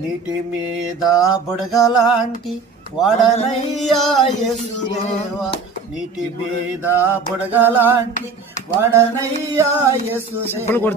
నీటి మీద బుడగలాంటి వాడనయ్యా యేసుదేవా, నీటి మీద బుడగలాంటి వాడనయ్యా యేసుదేవా,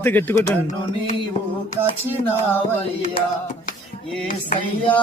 నన్ను నీవు కాచినావయ్యా యేసయ్యా,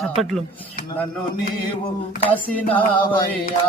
చప్పట్లు. నన్ను నీవు కాసినావయ్యా,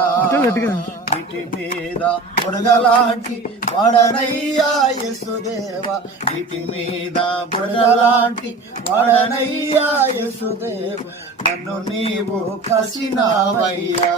నీటి మీద బుడగలాంటి వాడనయ్యా యేసుదేవా, నీటి మీద బుడగలాంటి వాడనయ్యా యేసుదేవా, నన్ను నీవు కాసినావయ్యా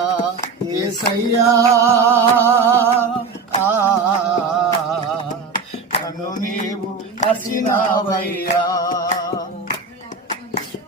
యేసయ్యా, నన్ను నీవు కాసినావయ్యా.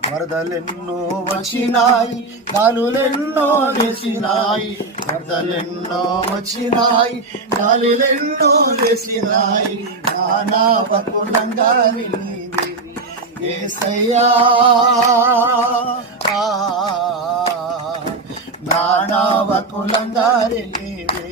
వరదలెన్నో వచ్చినాయి, గాలులెన్నో వేసినాయి, వరదలెన్నో వచ్చినాయి, గాలులెన్నో వేసినాయి, నానావకులంగా నీవే యేసయ్యా, నానావకులంగా నీవే,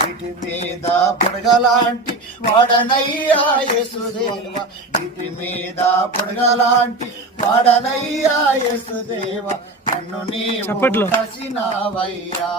నీటి మీద బుడగలాంటి వాడనయ్యా యేసుదేవా, నీటి మీద బుడగలాంటి వాడనయ్యా యేసుదేవా, నన్ను నీవు కాసినావయ్యా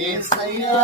యేసయ్యా,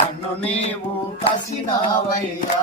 నన్ను నీవు కాసినావయ్యా.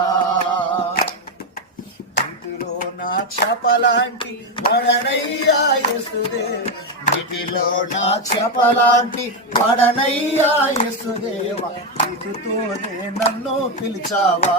నీటిలో నా చేపలాంటి వాడనయ్యా యేసుదేవా, నీటిలో నా చేపలాంటి వాడనయ్యా యేసుదేవా, నీటితోనే నన్ను పిలిచావా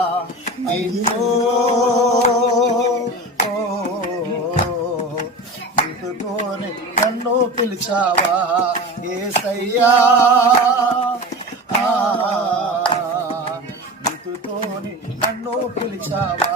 అయ్యో, నీటితోనే నన్ను పిలిచావా యేసయ్యా, నీటితోనే నన్ను పిలిచావా,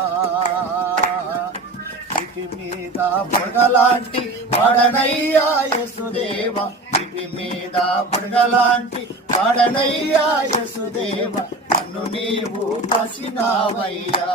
నీటి మీద బుడగలాంటి వాడనయ్యా యేసుదేవా, నీటి మీద బుడగలాంటి వాడనయ్యా యేసుదేవా, నన్ను నీవు కాసినావయ్యా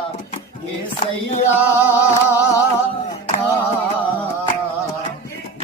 యేసయ్యా,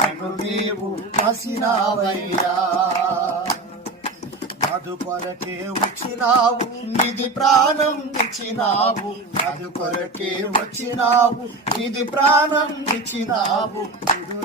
నన్ను నీవు కాసినావయ్యా. అది కొరకే వచ్చినావు, ఇది ప్రాణం ఇచ్చినావు, అది కొరకే వచ్చినావు, ఇది ప్రాణం ఇచ్చినావు,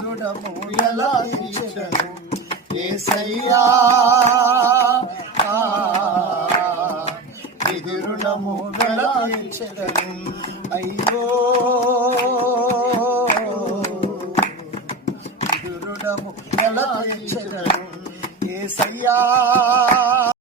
రుణము ఎలా తీర్చెదను యేసయ్యా, ఇది రుణము ఎలా తీర్చెదను అయ్యో, ఇది రుణము ఎలా తీర్చెదను యేసయ్యా.